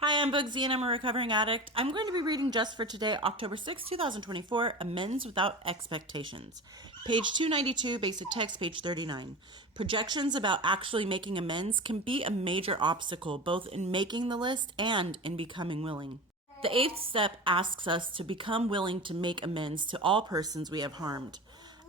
Hi, I'm Bugsy and I'm a recovering addict. I'm going to be reading just for today, October 6, 2024, Amends Without Expectations. Page 292, basic text, page 39. Projections about actually making amends can be a major obstacle both in making the list and in becoming willing. The eighth step asks us to become willing to make amends to all persons we have harmed.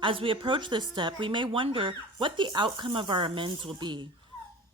As we approach this step, we may wonder what the outcome of our amends will be.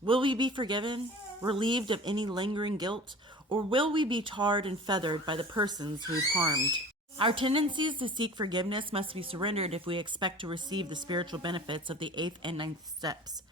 Will we be forgiven, relieved of any lingering guilt, or will we be tarred and feathered by the persons we've harmed? Our tendencies to seek forgiveness must be surrendered if we expect to receive the spiritual benefits of the eighth and ninth steps.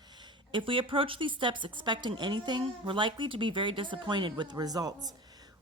If we approach these steps expecting anything, we're likely to be very disappointed with the results.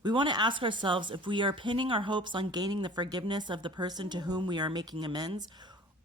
We want to ask ourselves if we are pinning our hopes on gaining the forgiveness of the person to whom we are making amends,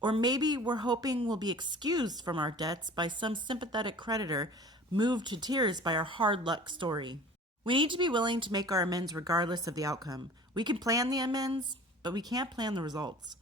or maybe we're hoping we'll be excused from our debts by some sympathetic creditor moved to tears by our hard luck story. We need to be willing to make our amends regardless of the outcome. We can plan the amends, but we can't plan the results.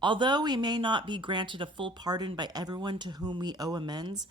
Although we may not be granted a full pardon by everyone to whom we owe amends,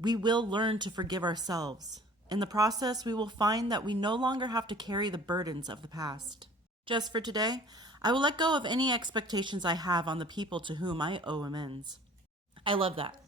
we will learn to forgive ourselves. In the process, we will find that we no longer have to carry the burdens of the past. Just for today, I will let go of any expectations I have on the people to whom I owe amends. I love that.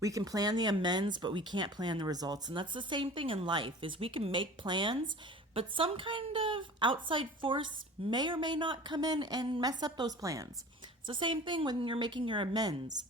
We can plan the amends, but we can't plan the results. And that's the same thing in life, is we can make plans, but some kind of outside force may or may not come in and mess up those plans. It's the same thing when you're making your amends.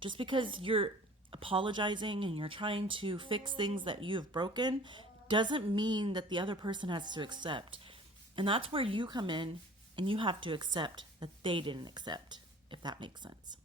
Just because you're apologizing and you're trying to fix things that you have broken doesn't mean that the other person has to accept. And that's where you come in and you have to accept that they didn't accept, if that makes sense.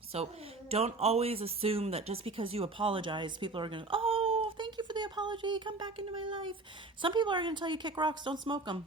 So don't always assume that just because you apologize, people are going to, oh, thank you for the apology, come back into my life. Some people are going to tell you, kick rocks, don't smoke them.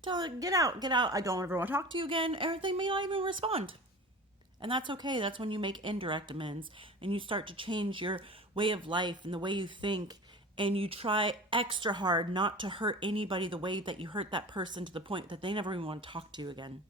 Tell it, get out, I don't ever want to talk to you again, or they may not even respond. And that's okay. That's when you make indirect amends and you start to change your way of life and the way you think, and you try extra hard not to hurt anybody the way that you hurt that person to the point that they never even want to talk to you again.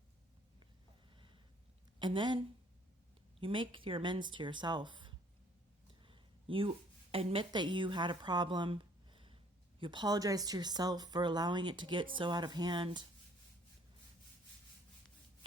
And then you make your amends to yourself. You admit that you had a problem. You apologize to yourself for allowing it to get so out of hand.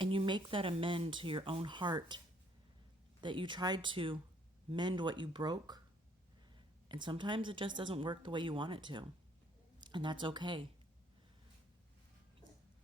And you make that amend to your own heart that you tried to mend what you broke. And sometimes it just doesn't work the way you want it to. And that's okay.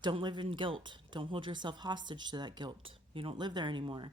Don't live in guilt. Don't hold yourself hostage to that guilt. You don't live there anymore.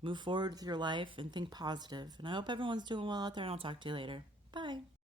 Move forward with your life and think positive. And I hope everyone's doing well out there, and I'll talk to you later. Bye.